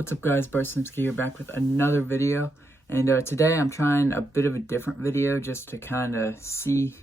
What's up guys, Barsimski here back with another video, and today I'm trying a bit of a different video just to kind of see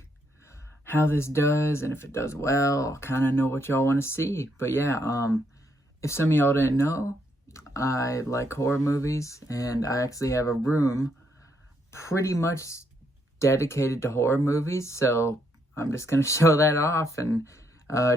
how this does, and if it does well, I'll kind of know what y'all want to see. But yeah, if some of y'all didn't know, I like horror movies, and I actually have a room pretty much dedicated to horror movies, so I'm just going to show that off, and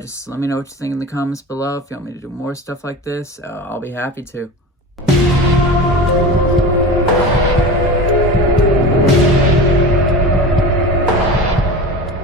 just let me know what you think in the comments below. If you want me to do more stuff like this, I'll be happy to.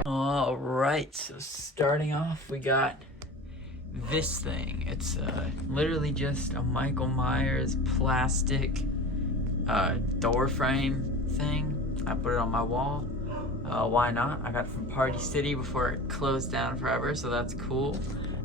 Alright, so starting off, we got this thing. It's literally just a Michael Myers plastic door frame thing. I put it on my wall. Why not? I got it from Party City before it closed down forever, so that's cool.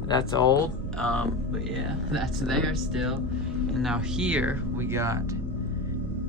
That's old, but yeah, that's there still. And now here we got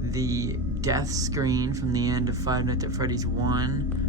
the death screen from the end of Five Nights at Freddy's 1.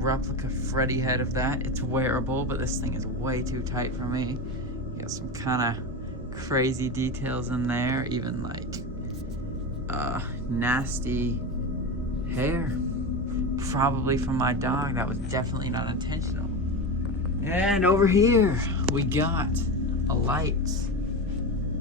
Replica Freddy head of that. It's wearable, but this thing is way too tight for me. You got some kind of crazy details in there, even like nasty hair. Probably from my dog. That was definitely not intentional. And over here we got a light.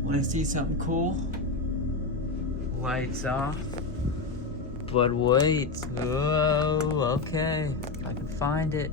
Want to see something cool? Lights off. But wait. Whoa, okay. If I can find it.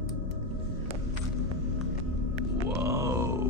Whoa.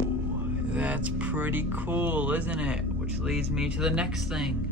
That's pretty cool, isn't it? Which leads me to the next thing.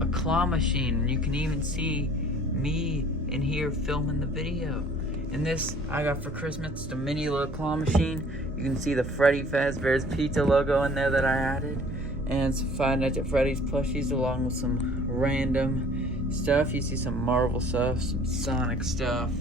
A claw machine. You can even see me in here filming the video. And this I got for Christmas, just a mini little claw machine. You can see the Freddy Fazbear's Pizza logo in there that I added, and some Five Nights at Freddy's plushies along with some random stuff. You see some Marvel stuff, some Sonic stuff.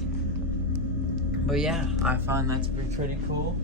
But yeah, I find that to be pretty cool.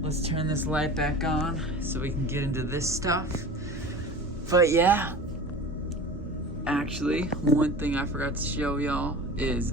Let's turn this light back on so we can get into this stuff. But yeah, actually, one thing I forgot to show y'all is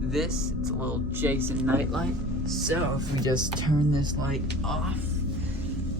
this. It's a little Jason nightlight. So if we just turn this light off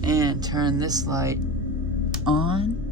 and turn this light on,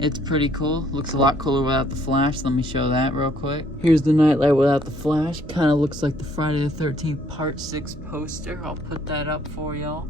it's pretty cool. Looks a lot cooler without the flash. Let me show that real quick. Here's the nightlight without the flash. Kind of looks like the Friday the 13th Part 6 poster. I'll put that up for y'all.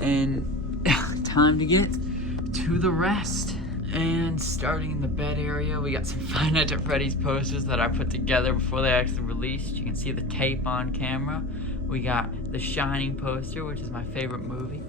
And time to get to the rest. And starting in the bed area, we got some Five Nights at Freddy's posters that I put together before they actually released. You can see the tape on camera. We got the Shining poster, which is my favorite movie.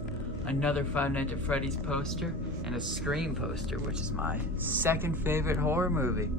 Another Five Nights at Freddy's poster. And a Scream poster, which is my second favorite horror movie.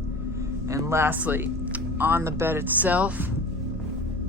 And lastly, on the bed itself,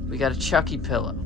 we got a Chucky pillow.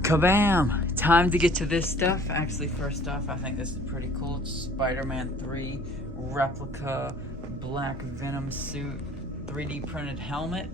Kabam! Time to get to this stuff. Actually, first off, I think this is pretty cool. It's Spider-Man 3 replica black Venom suit 3D printed helmet.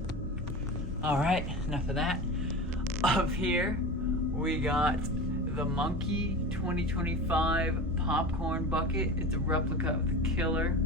Alright, enough of that. Up here, we got the Monkey 2025 popcorn bucket. It's a replica of the killer.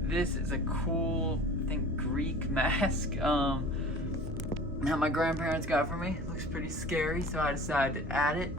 This is a cool, I think, Greek mask. That my grandparents got for me. Looks pretty scary, so I decided to add it.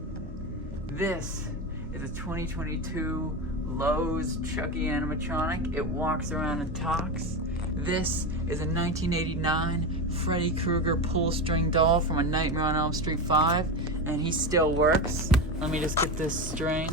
This is a 2022 Lowe's Chucky animatronic. It walks around and talks. This is a 1989 Freddy Krueger pull string doll from A Nightmare on Elm Street 5, and he still works. Let me just get this string.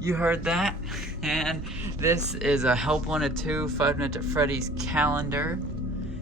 You heard that? And this is a Help Wanted 2 Five Nights at Freddy's calendar.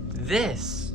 This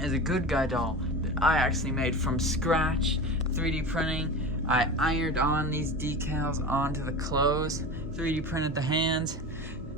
is a Good Guy doll that I actually made from scratch, 3D printing. I ironed on these decals onto the clothes, 3D printed the hands,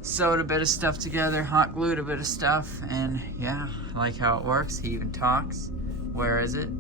sewed a bit of stuff together, hot glued a bit of stuff, and yeah, I like how it works. He even talks. Where is it?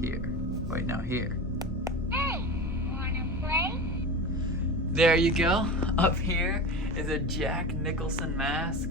Here. Wait, no, here. Hey, wanna play? There you go. Up here is a Jack Nicholson mask.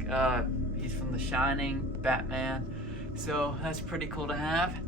He's from The Shining, Batman. So that's pretty cool to have.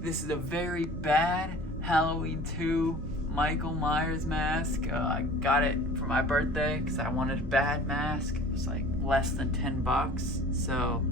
This is a very bad Halloween 2 Michael Myers mask. I got it for my birthday because I wanted a bad mask. It was like less than $10. So,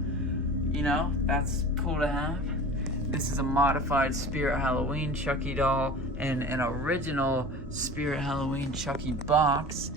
you know, that's cool to have. This is a modified Spirit Halloween Chucky doll and an original Spirit Halloween Chucky box.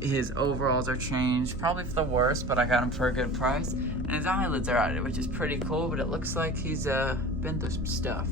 His overalls are changed, probably for the worse, but I got him for a good price. And his eyelids are out, which is pretty cool, but it looks like he's been through some stuff.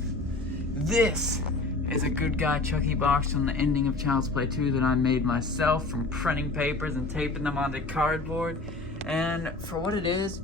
This is a good guy Chucky box from the ending of Child's Play 2 that I made myself from printing papers and taping them onto cardboard. And for what it is,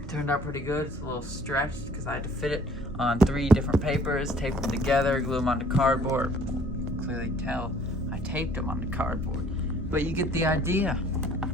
it turned out pretty good. It's a little stretched because I had to fit it on 3 different papers, tape them together, glue them onto cardboard. You can clearly tell I taped them onto cardboard. But you get the idea.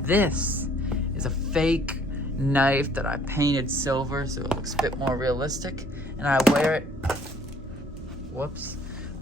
This is a fake knife that I painted silver so it looks a bit more realistic. And I wear it,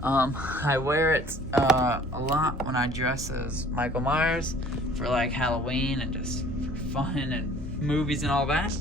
I wear it a lot when I dress as Michael Myers for like Halloween and just for fun and movies and all that.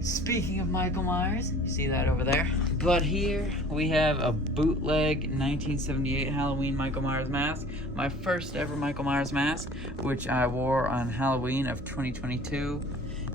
Speaking of Michael Myers, you see that over there. But here we have a bootleg 1978 Halloween Michael Myers mask. My first ever Michael Myers mask, which I wore on Halloween of 2022.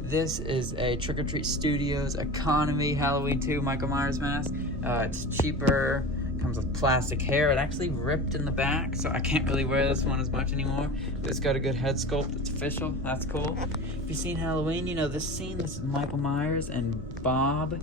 This is a Trick or Treat Studios Economy Halloween 2 Michael Myers mask. It's cheaper. Comes with plastic hair. It actually ripped in the back, so I can't really wear this one as much anymore. But it's got a good head sculpt. It's official. That's cool. If you've seen Halloween, you know this scene. This is Michael Myers and Bob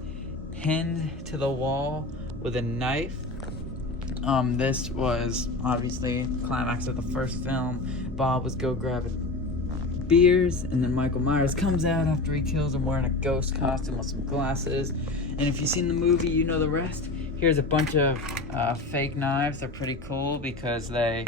pinned to the wall with a knife. This was obviously climax of the first film. Bob was go grabbing beers, and then Michael Myers comes out after he kills him wearing a ghost costume with some glasses. And if you've seen the movie, you know the rest. Here's a bunch of fake knives. They're pretty cool because they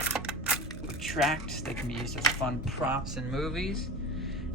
retract. They can be used as fun props in movies.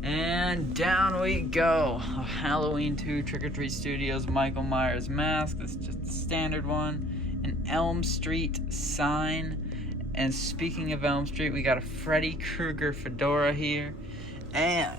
And down we go. A Halloween 2 Trick or Treat Studios Michael Myers mask. This is just the standard one. An Elm Street sign. And speaking of Elm Street, we got a Freddy Krueger fedora here. And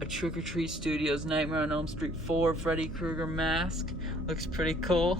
a Trick or Treat Studios Nightmare on Elm Street 4 Freddy Krueger mask. Looks pretty cool.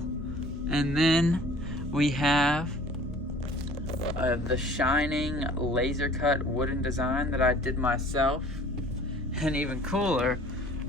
And then we have the Shining laser cut wooden design that I did myself. And even cooler,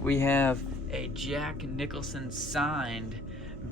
we have a Jack Nicholson signed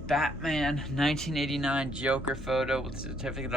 Batman 1989 Joker photo with certificate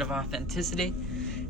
of authenticity.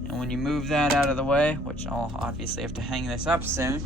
And when you move that out of the way, which I'll obviously have to hang this up soon,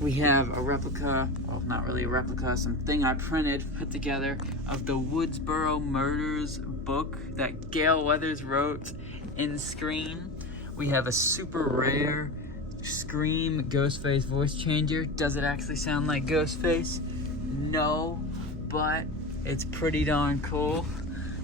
we have a replica, well, not really a replica, something I put together of the Woodsboro Murders book that Gail Weathers wrote in Scream. We have a super rare Scream Ghostface voice changer. Does it actually sound like Ghostface? No, but it's pretty darn cool.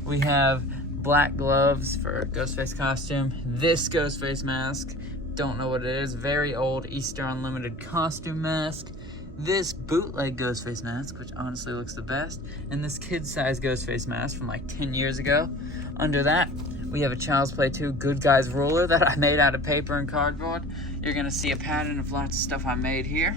We have black gloves for a Ghostface costume. This Ghostface mask, don't know what it is. Very old Easter Unlimited costume mask. This bootleg Ghostface mask, which honestly looks the best. And this kid-sized Ghostface mask from like 10 years ago. Under that, we have a Child's Play 2 Good Guys ruler that I made out of paper and cardboard. You're gonna see a pattern of lots of stuff I made here.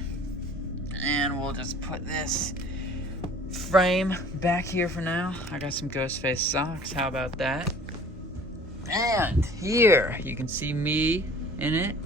And we'll just put this frame back here for now. I got some Ghostface socks. How about that? And here you can see me in it.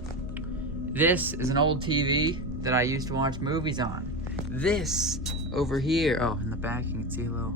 This is an old TV that I used to watch movies on. This over here, oh, in the back you can see a little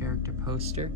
character poster.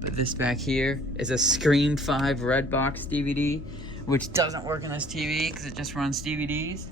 But this back here is a Scream 5 red box DVD, which doesn't work on this TV because it just runs DVDs.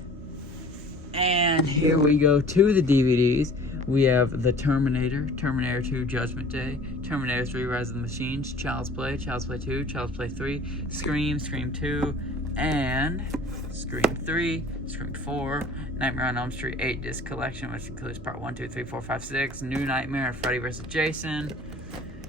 And here we go to the DVDs. We have The Terminator, Terminator 2 Judgment Day, Terminator 3 Rise of the Machines, Child's Play 2, Child's Play 3, Scream, Scream 2, and Scream 3, Scream 4, Nightmare on Elm Street 8 disc collection, which includes part 1, 2, 3, 4, 5, 6, New Nightmare, and Freddy vs. Jason.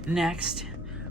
Next,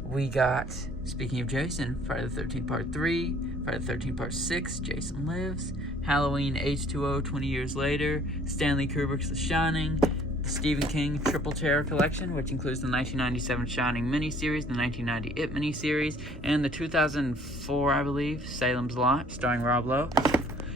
we got, speaking of Jason, Friday the 13th Part 3, Friday the 13th Part 6, Jason Lives, Halloween H2O 20 years later, Stanley Kubrick's The Shining, the Stephen King Triple Terror Collection, which includes the 1997 Shining miniseries, the 1990 It miniseries, and the 2004, I believe, Salem's Lot, starring Rob Lowe.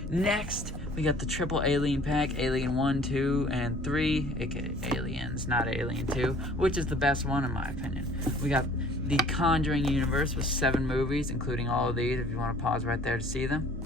Next, we got the Triple Alien Pack, Alien 1, 2, and 3, aka Aliens, not Alien 2, which is the best one in my opinion. We got the Conjuring universe with 7 movies, including all of these, if you want to pause right there to see them.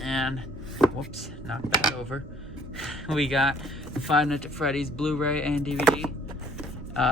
And, whoops, knocked that over. We got the Five Nights at Freddy's Blu-ray and DVD.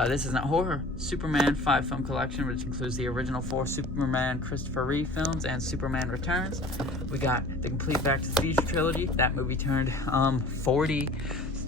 This isn't horror. Superman 5-film collection, which includes the original 4 Superman Christopher Reeve films and Superman Returns. We got the complete Back to the Future trilogy. That movie turned 40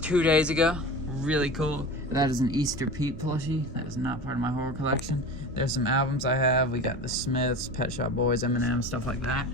2 days ago. Really cool. That is an Easter Pete plushie. That is not part of my horror collection. There's some albums I have. We got the Smiths, Pet Shop Boys, Eminem, stuff like that.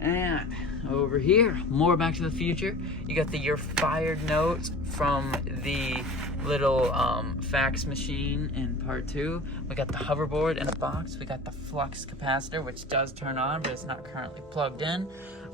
And over here, more Back to the Future. You got the You're Fired notes from the little fax machine in part 2. We got the hoverboard in a box. We got the flux capacitor, which does turn on, but it's not currently plugged in.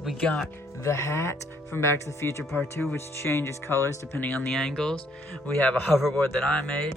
We got the hat from Back to the Future part 2, which changes colors depending on the angles. We have a hoverboard that I made.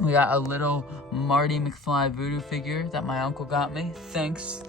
We got a little Marty McFly voodoo figure that my uncle got me. Thanks.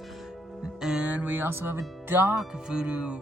And we also have a Doc voodoo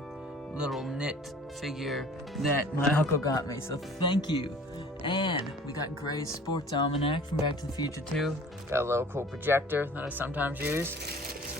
little knit figure that my uncle got me, so thank you. And we got Gray's Sports Almanac from Back to the Future 2. Got a little cool projector that I sometimes use.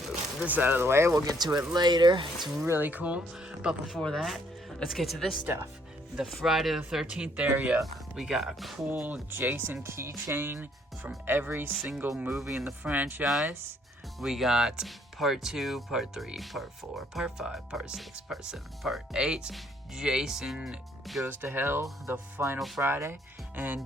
Move this out of the way, we'll get to it later. It's really cool. But before that, let's get to this stuff. The Friday the 13th area. We got a cool Jason keychain from every single movie in the franchise. We got Part 2, Part 3, Part 4, Part 5, Part 6, Part 7, Part 8, Jason Goes to Hell, The Final Friday, and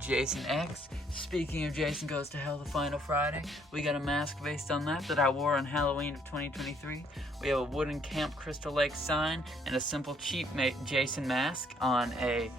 Jason X. Speaking of Jason Goes to Hell, The Final Friday, we got a mask based on that I wore on Halloween of 2023. We have a wooden Camp Crystal Lake sign and a simple cheap Jason mask on a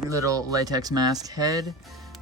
little latex mask head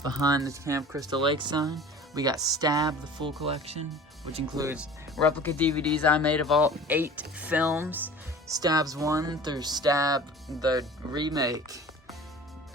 behind this Camp Crystal Lake sign. We got Stab, the full collection, which includes replica DVDs I made of all 8 films. Stabs 1 through Stab the remake.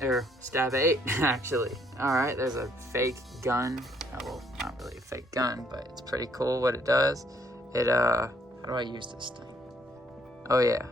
Or Stab 8, actually. Alright, there's a fake gun. Well, not really a fake gun, but it's pretty cool what it does. It, how do I use this thing? Oh, yeah.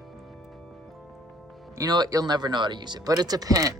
You know what? You'll never know how to use it, but it's a pen.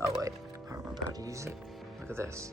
Oh, wait. I remember how to use it. Look at this.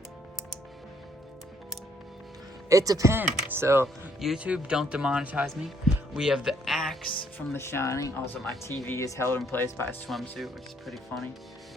It's a pen. So, YouTube, don't demonetize me. We have the axe from The Shining. Also, my TV is held in place by a swimsuit, which is pretty funny.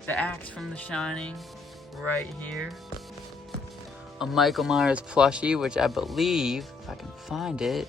The axe from The Shining, right here. A Michael Myers plushie, which I believe, if I can find it.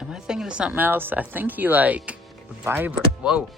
Am I thinking of something else? I think he, like, vibrates. Whoa.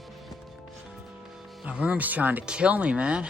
My room's trying to kill me, man.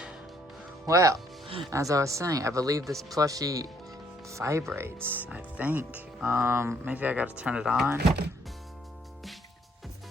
Well, as I was saying, I believe this plushie vibrates, I think. Maybe I gotta turn it on.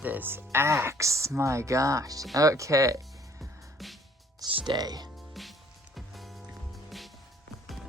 This axe, my gosh. Okay. Stay.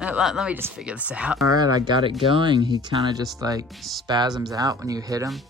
Let me just figure this out. Alright, I got it going. He kind of just like spasms out when you hit him.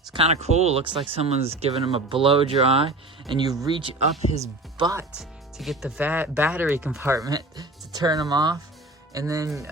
It's kind of cool. Looks like someone's giving him a blow dry, and you reach up his butt to get the battery compartment to turn him off, and then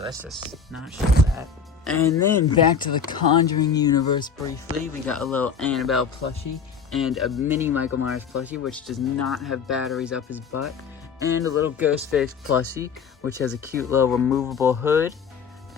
let's just not show that. And then back to the Conjuring universe briefly. We got a little Annabelle plushie and a mini Michael Myers plushie, which does not have batteries up his butt, and a little Ghostface plushie, which has a cute little removable hood.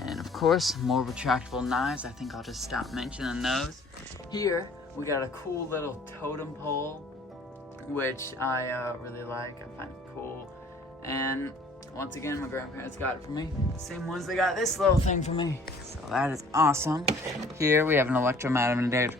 And of course, more retractable knives. I think I'll just stop mentioning those. Here, we got a cool little totem pole, which I really like. I find it cool. And once again, my grandparents got it for me. The same ones that got this little thing for me. So that is awesome. Here we have an electromagnetic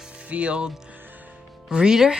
field reader,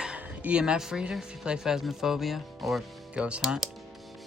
EMF reader, if you play Phasmophobia or Ghost Hunt.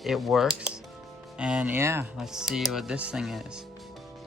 It works. And yeah, let's see what this thing is.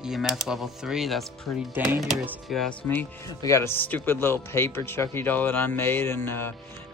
EMF level 3, that's pretty dangerous if you ask me. We got a stupid little paper Chucky doll that I made and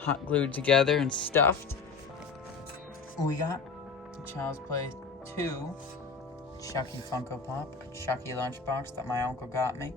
hot glued together and stuffed. We got Child's Play 2 Chucky Funko Pop, a Chucky lunchbox that my uncle got me,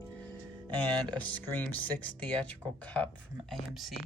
and a Scream 6 theatrical cup from AMC,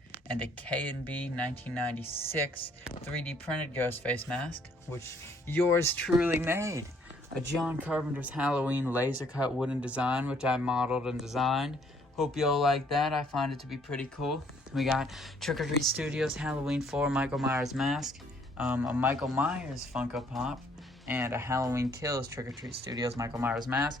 and a K&B 1996 3D printed Ghostface mask, which yours truly made. A John Carpenter's Halloween laser cut wooden design, which I modeled and designed. Hope you'll like that. I find it to be pretty cool. We got Trick or Treat Studios Halloween 4 Michael Myers mask, a Michael Myers Funko Pop, and a Halloween Kills Trick or Treat Studios Michael Myers mask,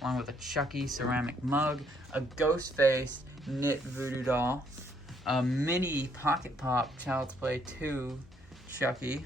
along with a Chucky ceramic mug, a Ghostface knit voodoo doll, a mini Pocket Pop Child's Play 2 Chucky,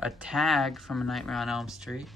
a tag from A Nightmare on Elm Street,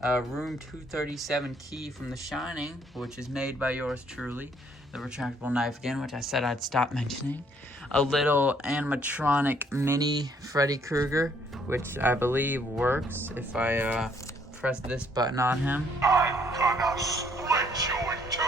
a Room 237 key from The Shining, which is made by yours truly, the retractable knife again, which I said I'd stop mentioning, a little animatronic mini Freddy Krueger, which I believe works if I press this button on him. I'm gonna split you in two.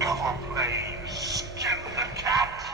Ever played Skin the Cat?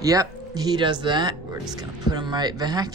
Yep, he does that. We're just gonna put him right back.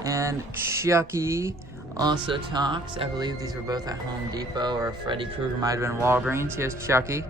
And Chucky also talks. I believe these were both at Home Depot, or Freddy Krueger might have been Walgreens. Here's Chucky. You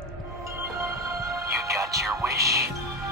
got your wish.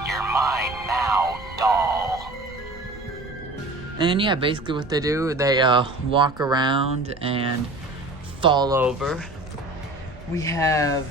You're mine now, doll. And yeah, basically what they do, they walk around and fall over. We have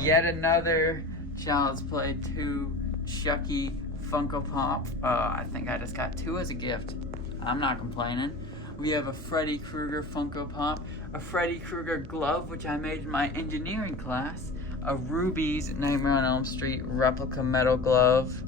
yet another Child's Play 2 Chucky Funko Pop. I think I just got 2 as a gift. I'm not complaining. We have a Freddy Krueger Funko Pop, a Freddy Krueger glove, which I made in my engineering class, a Ruby's Nightmare on Elm Street replica metal glove,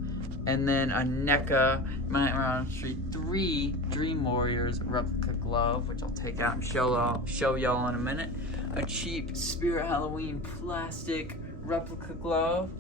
and then a NECA Nightmare on Elm Street 3 Dream Warriors replica glove, which I'll take out and show y'all in a minute, a cheap Spirit Halloween plastic replica glove,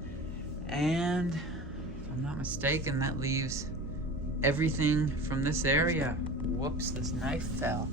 and if I'm not mistaken, that leaves everything from this area. Whoops, this knife fell.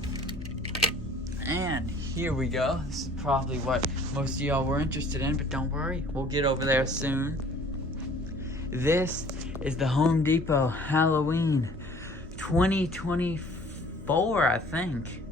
And here we go. This is probably what most of y'all were interested in, but don't worry, we'll get over there soon. This is the Home Depot Halloween 2024, I think.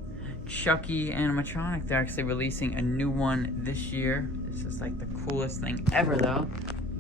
Chucky animatronic. They're actually releasing a new one this year. This is like the coolest thing ever, though.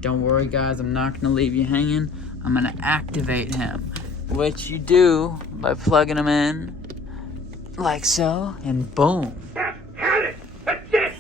Don't worry, guys, I'm not gonna leave you hanging. I'm gonna activate him, which you do by plugging him in like so, and boom. Had it! That's it!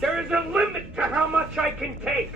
There is a limit to how much I can take!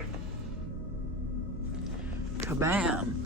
Kabam.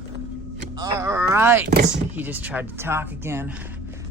Alright. He just tried to talk again.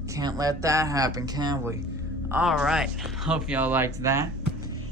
Can't let that happen, can we? Alright. Hope y'all liked that.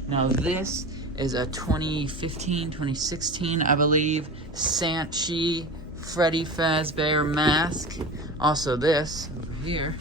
Now this is a 2015, 2016, I believe, Sanchi Freddy Fazbear mask. Also this, over here,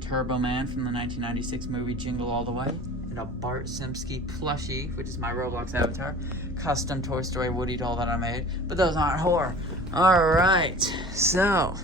Turbo Man from the 1996 movie Jingle All the Way. And a Bart Simpson plushie, which is my Roblox avatar. Custom Toy Story Woody doll that I made. But those aren't horror. Alright, so.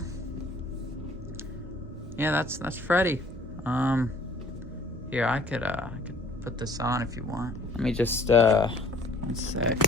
Yeah, that's Freddy. Here, I could put this on if you want. Let me just, one sec.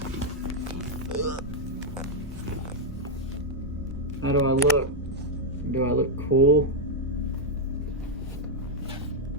How do I look? Do I look cool?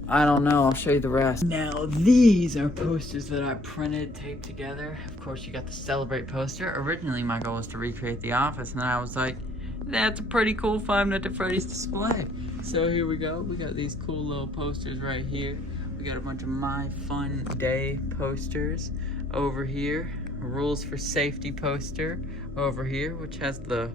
I don't know, I'll show you the rest. Now, these are posters that I printed, taped together. Of course, you got the Celebrate poster. Originally, my goal was to recreate The Office, and then I was like, that's a pretty cool Five Nights at Freddy's display. So here we go. We got these cool little posters right here. We got a bunch of My Fun Day posters over here. Rules for Safety poster over here, which has the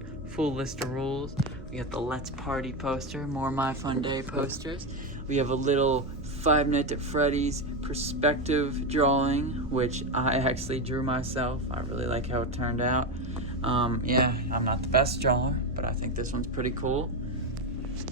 full list of rules. We got the Let's Party poster, more My Fun Day posters. We have a little Five Nights at Freddy's perspective drawing, which I actually drew myself. I really like how it turned out. Yeah, I'm not the best drawer, but I think this one's pretty cool.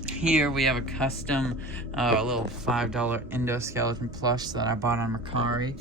Here we have a custom little $5 endoskeleton plush that I bought on Mercari.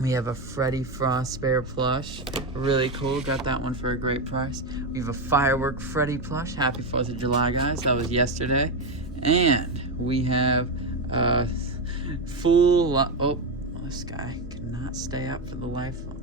We have a Freddy Fazbear plush, really cool, got that one for a great price. We have a Firework Freddy plush, happy 4th of July guys, that was yesterday. And we have a this guy cannot stay up for the life of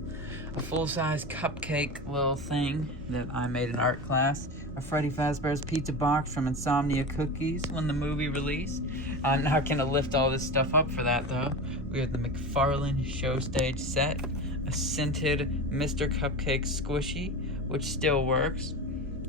a full-size cupcake little thing that I made in art class. A Freddy Fazbear's pizza box from Insomnia Cookies when the movie released. I'm not gonna lift all this stuff up for that though. We have the McFarlane Show Stage set, a scented Mr. Cupcake squishy, which still works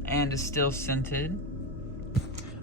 and is still scented.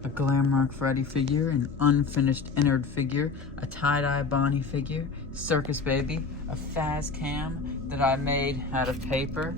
A Glamrock Freddy figure, an unfinished Innard figure, a tie-dye Bonnie figure, Circus Baby, a Faz Cam that I made out of paper,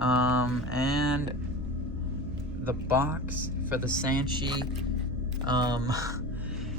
and the box for the Sanchi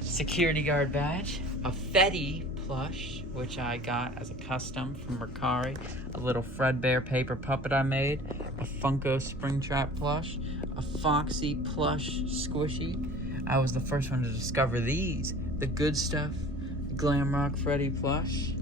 Security guard badge, a Freddy plush, which I got as a custom from Mercari, a little Fredbear paper puppet I made, a Funko Springtrap plush, a Foxy plush squishy. I was the first one to discover these. The Good Stuff Glam Rock Freddy plush.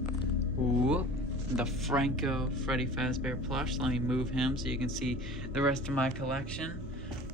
Ooh, the Franco Freddy Fazbear plush. Let me move him so you can see the rest of my collection.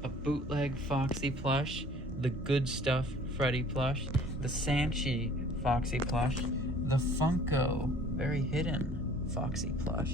A bootleg Foxy plush, the Good Stuff Freddy plush, the Sanchi Foxy plush, the Funko very hidden Foxy plush,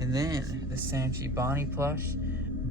and then the Sanchi Bonnie plush,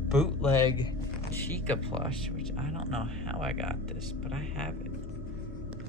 bootleg Chica plush, which I don't know how I got this, but I have it.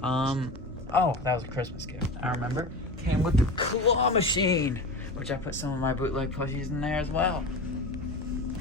Oh, that was a Christmas gift, I remember. Came with the claw machine, which I put some of my bootleg plushies in there as well.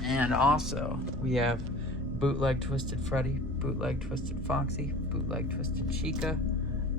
And also, we have bootleg Twisted Freddy, bootleg Twisted Foxy, bootleg Twisted Chica.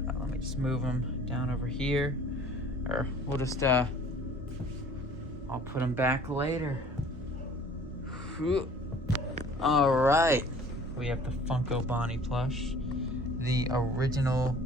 Let me just move them down over here. Or we'll just, I'll put them back later. Alright. We have the Funko Bonnie plush. The original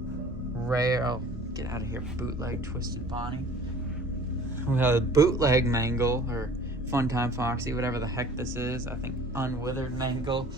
rare, oh, get out of here, bootleg Twisted Bonnie. We have the bootleg Mangle, or Funtime Foxy, whatever the heck this is. I think Unwithered Mangle.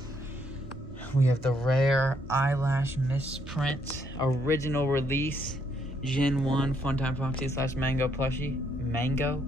We have the rare Eyelash Misprint, original release, Gen 1 Funtime Foxy / Mango plushie. Mango?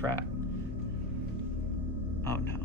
Crap. Oh no.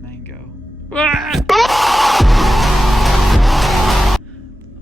Mango.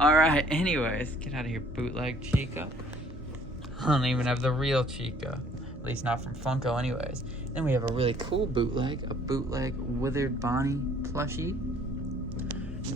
Alright, anyways, get out of here, bootleg Chica. I don't even have the real Chica. At least not from Funko anyways. Then we have a really cool bootleg, a bootleg Withered Bonnie plushie.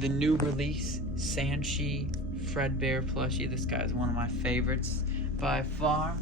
The new release Sanchi Fredbear plushie. This guy's one of my favorites by far.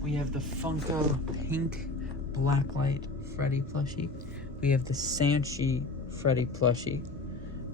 We have the Funko Pink Blacklight Freddy plushie. We have the Sanchi Freddy plushie.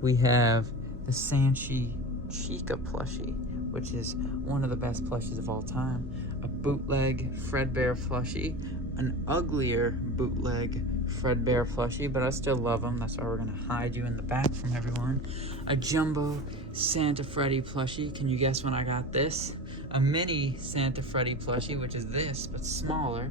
We have the Sanchi Chica plushie, which is one of the best plushies of all time. A bootleg Fredbear plushie, an uglier bootleg Fredbear plushie, but I still love him. That's why we're gonna hide you in the back from everyone. A jumbo Santa Freddy plushie. Can you guess when I got this? A mini Santa Freddy plushie, which is this, but smaller.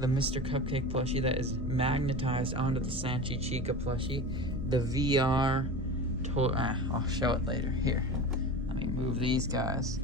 The Mr. Cupcake plushie that is magnetized onto the Sanchi Chica plushie. The VR toy, I'll show it later. Here, let me move these guys.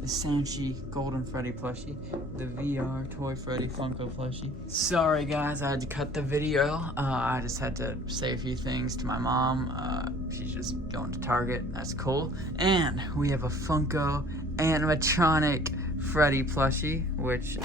The Sanchi Golden Freddy plushie, the VR Toy Freddy Funko plushie. Sorry guys, I had to cut the video. I just had to say a few things to my mom. She's just going to Target, that's cool. And we have a Funko animatronic Freddy plushie, which,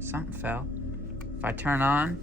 something fell. If I turn on,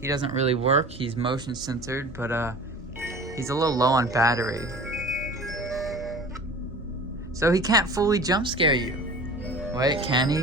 he doesn't really work. He's motion censored, but he's a little low on battery. So he can't fully jump scare you. Wait, can he?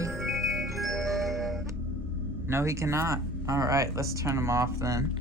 No, he cannot. Alright, let's turn him off then.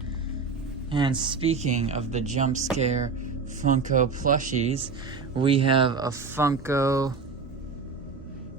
And speaking of the jump scare Funko plushies, we have a Funko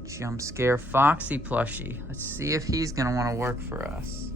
jump scare Foxy plushie. Let's see if he's gonna want to work for us.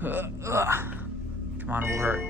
Come on, work.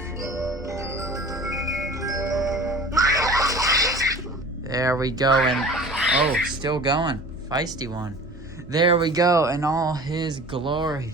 There we go, and oh, still going. Feisty one. There we go, in all his glory.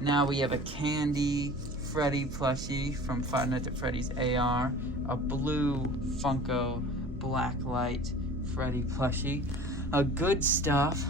Now we have a candy Freddy plushie from Five Nights at Freddy's AR, a blue Funko Blacklight Freddy plushie, a Good Stuff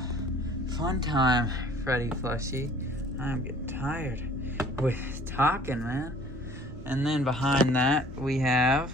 Funtime Freddy plushie. I'm getting tired with talking, man. And then behind that we have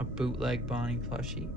a bootleg Bonnie plushie,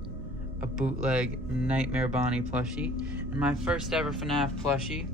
a bootleg Nightmare Bonnie plushie, and my first ever FNAF plushie,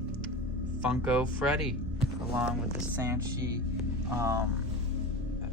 Funko Freddy, along with the Sanchi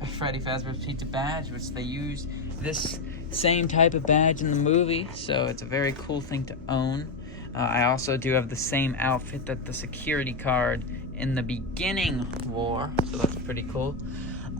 Freddy Fazbear's Pizza badge, which they use this same type of badge in the movie, so it's a very cool thing to own. I also do have the same outfit that the security guard in the beginning wore, so that's pretty cool.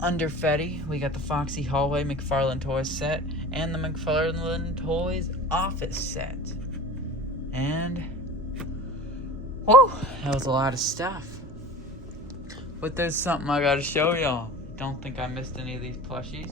Under Freddy, we got the Foxy Hallway McFarlane Toys set and the McFarlane Toys Office set. And, whoa, that was a lot of stuff. But there's something I gotta show y'all. Don't think I missed any of these plushies.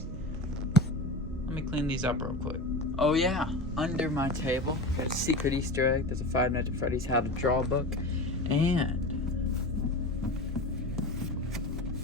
Let me clean these up real quick. Oh yeah, under my table, got a secret Easter egg. There's a 5 Nights at Freddy's How to Draw book. And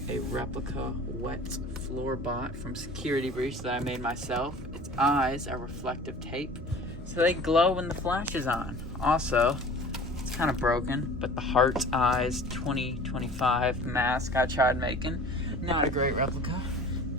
a replica wet floor bot from Security Breach that I made myself. Its eyes are reflective tape, so they glow when the flash is on. Also, it's kind of broken, but the Heart Eyes 2025 mask I tried making. Not a great replica.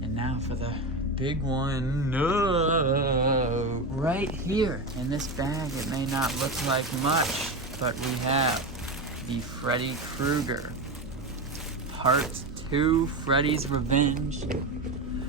And now for the big one. No! Right here in this bag, it may not look like much, but we have the Freddy Krueger Part 2 Freddy's Revenge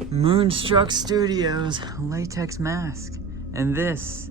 Moonstruck Studios latex mask. And this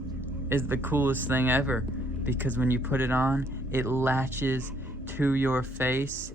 is the coolest thing ever, because when you put it on, it latches to your face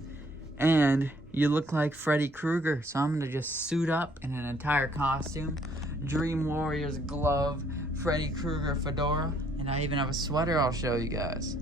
and you look like Freddy Krueger. So I'm gonna just suit up in an entire costume, Dream Warriors glove, Freddy Krueger fedora, and I even have a sweater I'll show you guys.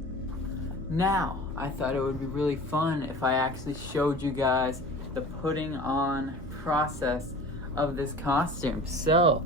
Now, I thought it would be really fun if I actually showed you guys the putting on process of this costume. So,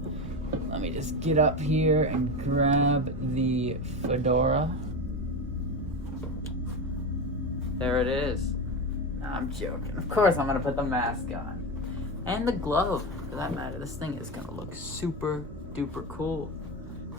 let me just get up here and grab the fedora. There it is. No, I'm joking. Of course I'm gonna put the mask on. And the glove, for that matter. This thing is gonna look super duper cool.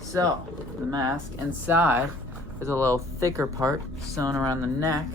So, the mask inside is a little thicker part sewn around the neck.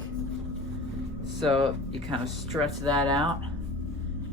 So you kind of stretch that out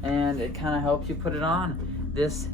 and it kind of helps you put it on. This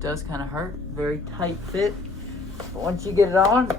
does kind of hurt, very tight fit. But once you get it on,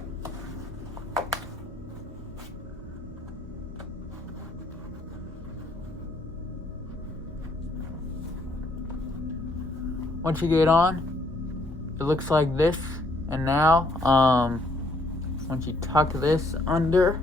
it looks like this. And now, once you tuck this under,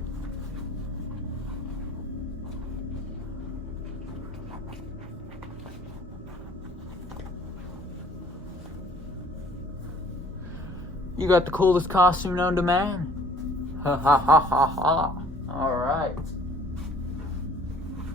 you got the coolest costume known to man. Ha ha ha ha ha. Alright.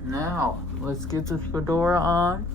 Now, let's get this fedora on.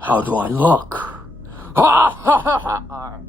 How do I look? Ha ha ha ha. Alright.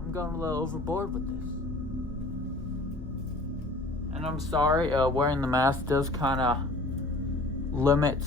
I'm going a little overboard with this. And I'm sorry, wearing the mask does kind of limit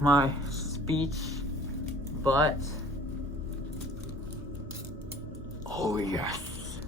my speech, but oh yes,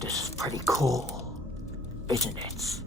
this is pretty cool, isn't it?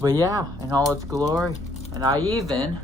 But yeah, in all its glory. And I even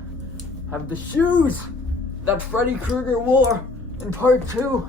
have the shoes that Freddy Krueger wore in part 2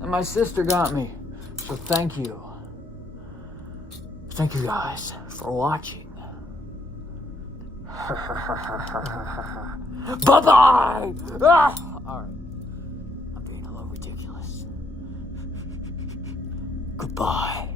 that my sister got me. So thank you. Thank you guys for watching. Bye-bye! Ah! Alright. I'm being a little ridiculous. Goodbye.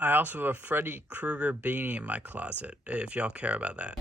I also have a Freddy Krueger beanie in my closet, if y'all care about that.